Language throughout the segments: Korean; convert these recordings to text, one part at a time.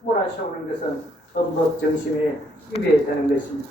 몰아세우는 것은 헌법 정신에 위배되는 것입니다.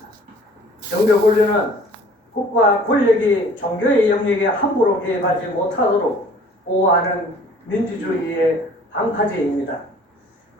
종교 권리는 국가 권력이 종교의 영역에 함부로 개입하지 못하도록 보호하는 민주주의의 방파제입니다.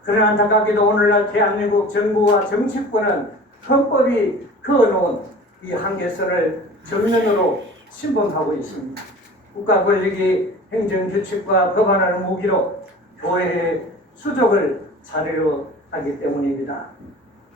그러나 안타깝게도 오늘날 대한민국 정부와 정치권은 헌법이 그어놓은 이 한계선을 정면으로 침범하고 있습니다. 국가 권력이 행정규칙과 법안을 무기로 교회의 수족을 자료로 하기 때문입니다.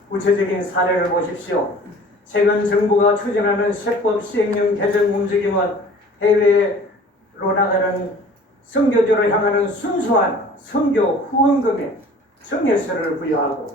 구체적인 사례를 보십시오. 최근 정부가 추진하는 세법 시행령 개정 움직임은 해외로 나가는 선교지로 향하는 순수한 선교 후원금에 정예세를 부여하고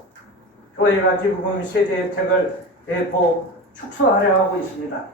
교회가 기부금 세제 혜택을 대폭 축소하려 하고 있습니다.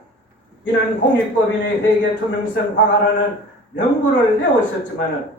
이는 공익법인의 회계 투명성 강화라는 명분을 내었었지만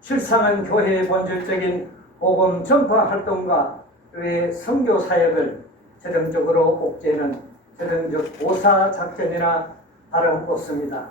실상은 교회의 본질적인 복음 전파 활동과 교회의 선교 사역을 재정적으로 옥죄는 재정적 보사 작전이나 다름없습니다.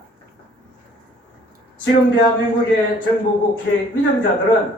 지금 대한민국의 정부 국회 위정자들은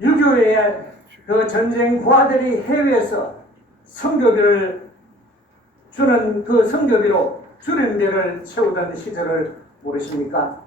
유교의 그 전쟁 부하들이 해외에서 선교비를 주는 그 선교비로 주린배를 채우던 시절을 모르십니까?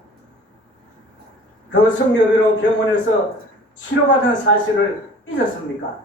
그 선교비로 병원에서 치료받은 사실을 잊었습니까?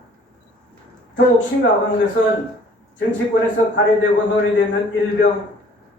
더욱 심각한 것은 정치권에서 발의되고 논의되는 일병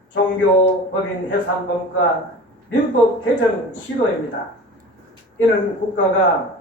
종교법인 해산범과 민법 개정 시도입니다. 이는 국가가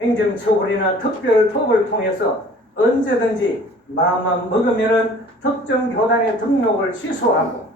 행정처벌이나 특별법을 통해서 언제든지 마음만 먹으면 특정 교단의 등록을 취소하고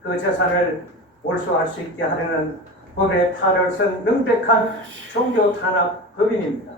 그 재산을 몰수할 수 있게 하려는 법의 탈을 쓴 명백한 종교 탄압 법인입니다.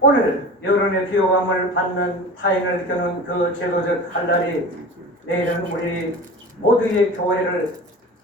오늘 여론의 비호감을 받는 타인을 겨눈 그 제도적 칼날이 내일은 우리 모두의 교회를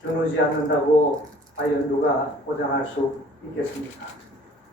겨누지 않는다고 과연 누가 보장할 수 있겠습니까?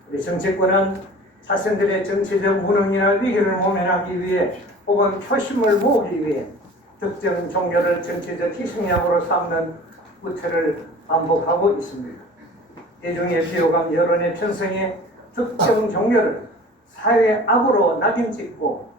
우리 정치권은 자신들의 정치적 무능이나 위기를 모면하기 위해 혹은 표심을 모으기 위해 특정 종교를 정치적 희생양으로 삼는 구태를 반복하고 있습니다. 대중의 비호감 여론의 편성에 특정 종교를 사회 악으로 낙인찍고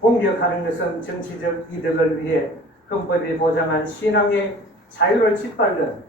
공격하는 것은 정치적 이득을 위해 헌법이 보장한 신앙의 자유를 짓밟는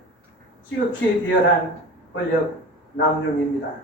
지극히 비열한 권력 남용입니다.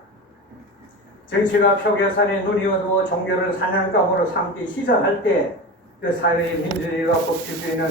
정치가 표계산에 눈이 어두워 종교를 사냥감으로 삼기 시작할 때 그 사회의 민주주의와 법치주의는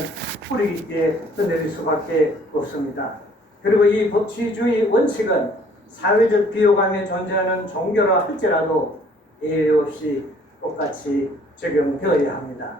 뿌리 깊게 흔들릴 수밖에 없습니다. 그리고 이 법치주의 원칙은 사회적 비호감에 존재하는 종교라 할지라도 예외 없이 똑같이 적용되어야 합니다.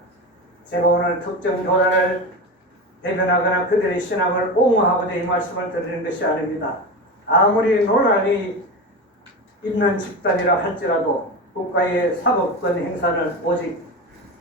제가 오늘 특정 교단을 대변하거나 그들의 신앙을 옹호하고자 이 말씀을 드리는 것이 아닙니다. 아무리 논란이 있는 집단이라 할지라도 국가의 사법권 행사는 오직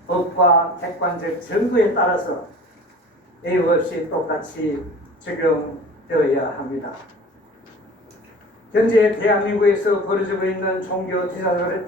법과 객관적 증거에 따라서 예외 없이 똑같이 적용되어야 합니다. 현재 대한민국에서 벌어지고 있는 종교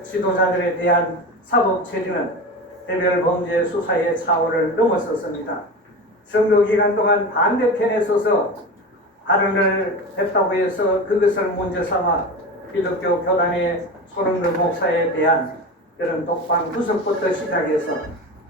지도자들에 대한 사법 처리는 개별 범죄 수사의 차원을 넘어섰습니다. 선거 기간 동안 반대편에 서서 발언을 했다고 해서 그것을 문제 삼아 기독교 교단의 손흥민 목사에 대한 그런 독방 구속부터 시작해서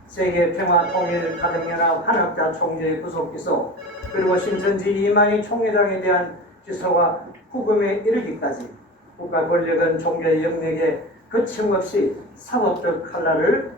세계평화통일가정연합 한학자 총재의 구속 기소, 그리고 신천지 이만희 총회장에 대한 기소와 후금에 이르기까지 국가 권력은 종교의 영역에 거침없이 사법적 칼날을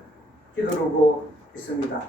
휘두르고 있습니다.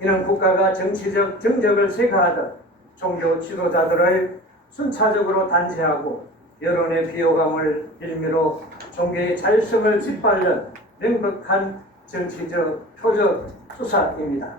이는 국가가 정치적 정적을 세가하듯 종교 지도자들을 순차적으로 단죄하고 여론의 비호감을 빌미로 종교의 자율성을 짓밟는 명백한 정치적 표적 수사입니다.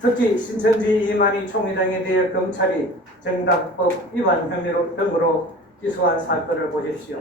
특히 신천지 이만희 총회장에 대해 검찰이 정당법 위반 혐의로 기소한 사건을 보십시오.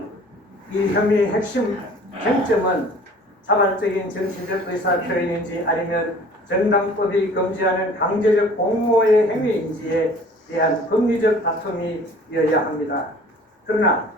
이 혐의의 핵심 쟁점은 자발적인 정치적 의사 표현인지 아니면 정당법이 금지하는 강제적 공모의 행위인지에 대한 법리적 다툼이어야 합니다. 그러나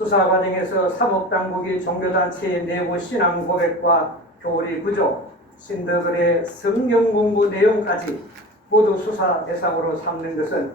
수사 과정에서 사법당국이 종교단체의 내부 신앙 고백과 교리 구조, 신도들의 성경 공부 내용까지 모두 수사 대상으로 삼는 것은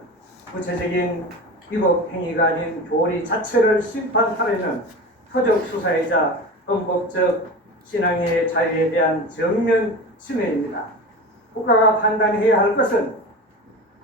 구체적인 위법 행위가 아닌 교리 자체를 심판하려는 표적 수사이자 헌법적 신앙의 자유에 대한 정면 침해입니다. 국가가 판단해야 할 것은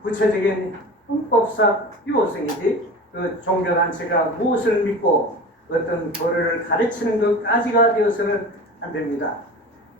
구체적인 헌법상 유효성이지 그 종교단체가 무엇을 믿고 어떤 도리를 가르치는 것까지가 되어서는 안 됩니다.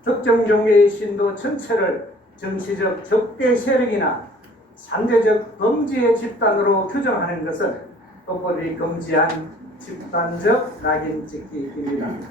특정 종교의 신도 전체를 정치적 적대 세력이나 상대적 범죄의 집단으로 규정하는 것은 헌법이 금지한 집단적 낙인 찍기입니다.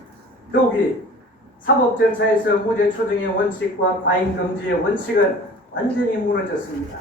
더욱이 사법 절차에서 무죄 추정의 원칙과 과잉 금지의 원칙은 완전히 무너졌습니다.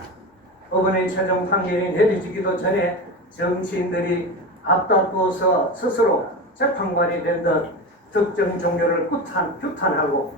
법원의 최종 판결이 내려지기도 전에 정치인들이 앞다투어서 스스로 재판관이 된 듯 특정 종교를 규탄하고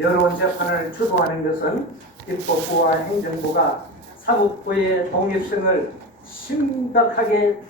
여론 재판을 주도하는 것은 입법부와 행정부가 사법부의 독립성을 심각하게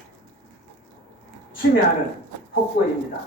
침해하는 폭거입니다.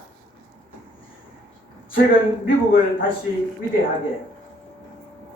최근 미국을 다시 위대하게,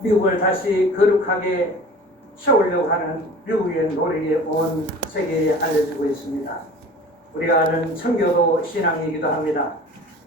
미국을 다시 거룩하게 세우려고 하는 미국의 노력이 온 세계에 알려지고 있습니다. 우리가 아는 청교도 신앙이기도 합니다.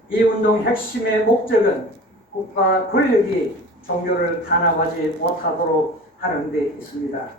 이 운동 핵심의 목적은 국가 권력이 종교를 탄압하지 못하도록 하는 데 있습니다.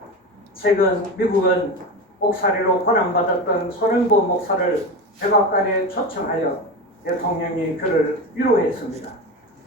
최근 미국은 옥살이로 고난받았던 손흥보 목사를 백악관에 초청하여 대통령이 그를 위로했습니다.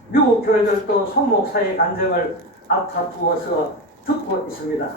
미국 교회들도 손 목사의 간증을 앞다투어서 듣고 있습니다.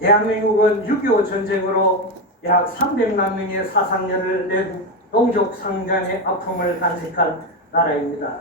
대한민국은 6.25 전쟁으로 약 300만 명의 사상자를 낸 동족 상잔의 아픔을 간직한 나라입니다.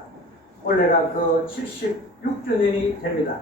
올해가 그 76주년이 됩니다.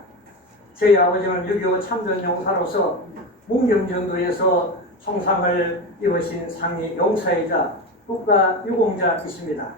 저희 아버지는 6.25 참전 용사로서 문경전도에서 총상을 입으신 상위 용사이자 국가 유공자이십니다.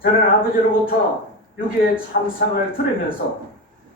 저는 아버지로부터 6.25 참상을 들으면서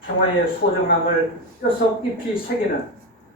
평화의 소중함을 뼛속 깊이 새기는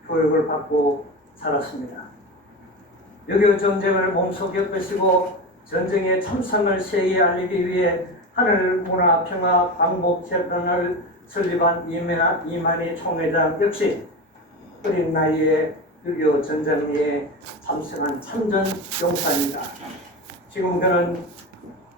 교육을 받고 자랐습니다. 6.25 전쟁을 몸소 겪으시고 전쟁의 참상을 세계에 알리기 위해 하늘문화평화광복재단을 설립한 이만희 총회장 역시 어린 나이에 6.25 전쟁에 참석한 참전 용사입니다. 지금 그는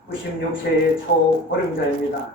96세의 초고령자입니다.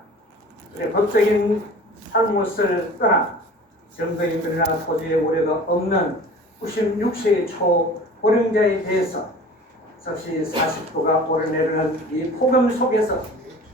법적인 잘못을 떠나 정거인들이나 토지의 우려가 없는 96세의 초고령자에 대해서 즉시 40도가 오르내리는 이 폭염 속에서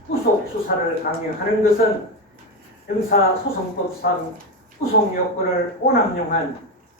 구속 수사를 강행하는 것은 형사소송법상 구속 요건을 오남용한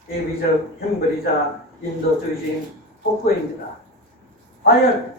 예비적 형벌이자 인도주의적인 폭거입니다. 과연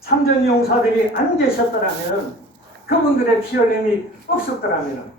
참전용사들이 안 계셨더라면, 그분들의 피 흘림이 없었더라면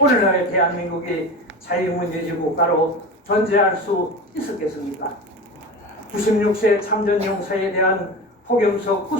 오늘날의 대한민국이 자유민주주의 국가로 존재할 수 있었겠습니까? 96세 참전용사에 대한 폭염속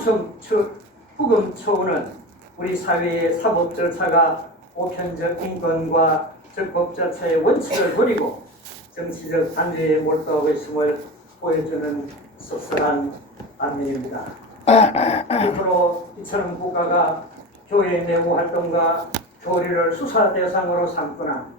구금 처우는 우리 사회의 사법 절차가 보편적 인권과 적법 자체의 원칙을 버리고 정치적 단죄에 몰두하고 있음을 보여주는 씁쓸한 안면입니다. 앞으로 이처럼 국가가 교회 내부 활동과 교리를 수사 대상으로 삼거나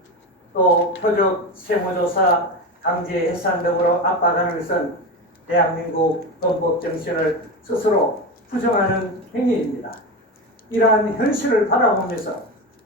또 표적 세무조사 강제 해산 등으로 압박하는 것은 대한민국 헌법 정신을 스스로 부정하는 행위입니다. 이러한 현실을 바라보면서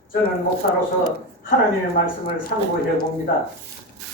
저는 목사로서 하나님의 말씀을 상고해 봅니다.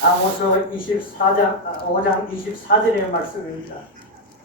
아모스 5장 24절의 말씀입니다.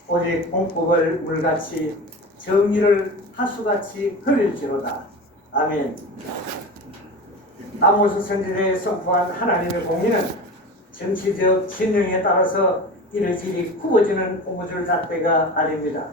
오직 공법을 물같이 정의를 하수같이 그릴지로다. 아멘. 아모스 선지자에 선포한 하나님의 공의는 정치적 진영에 따라서 이리저리 구워지는 고무줄 잣대가 아닙니다.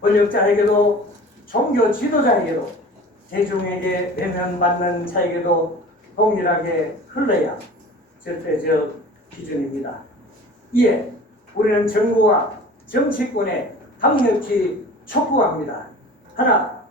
권력자에게도 종교 지도자에게도 대중에게 외면받는 자에게도 동일하게 흘러야 절대적 기준입니다. 이에 우리는 정부와 정치권에 강력히 촉구합니다. 하나,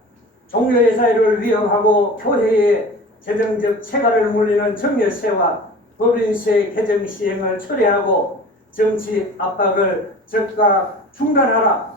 종교의 자유를 위협하고 교회의 재정적 체가를 물리는 정열세와 법인세 개정 시행을 철회하고 정치 압박을 즉각 중단하라.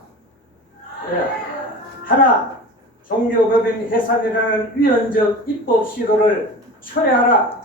하나, 종교법인 해산이라는 위헌적 입법 시도를 철회하라.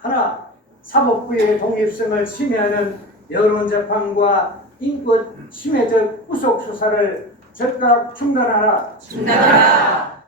하나, 사법부의 독립성을 침해하는 여론재판과 인권 침해적 구속수사를 즉각 중단하라. 중단하라.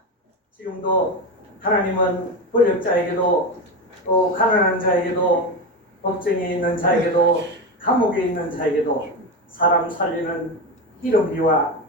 지금도 하나님은 권력자에게도 또 가난한 자에게도 법정에 있는 자에게도 감옥에 있는 자에게도 사람 살리는 이른 비와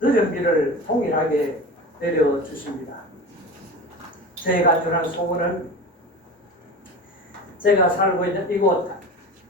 늦은 비를 동일하게 내려주십니다. 제 간절한 소원은 제가 살고 있는 이곳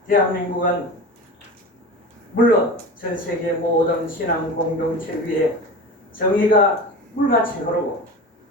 대한민국은 물론 전 세계 모든 신앙 공동체 위에 정의가 물같이 흐르고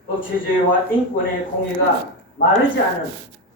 법치주의와 인권의 공의가 마르지 않은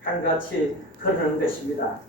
강같이 흐르는 것입니다.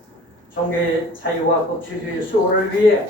종교의 자유와 법치주의 수호를 위해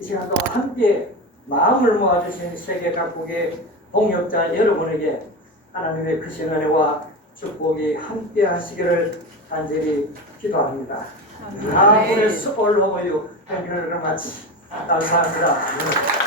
이 시간도 함께 마음을 모아주신 세계 각국의 동역자 여러분에게 하나님의 크신 은혜와 축복이 함께 하시기를 간절히 기도합니다. God bless all of you. Thank you very much. 감사합니다.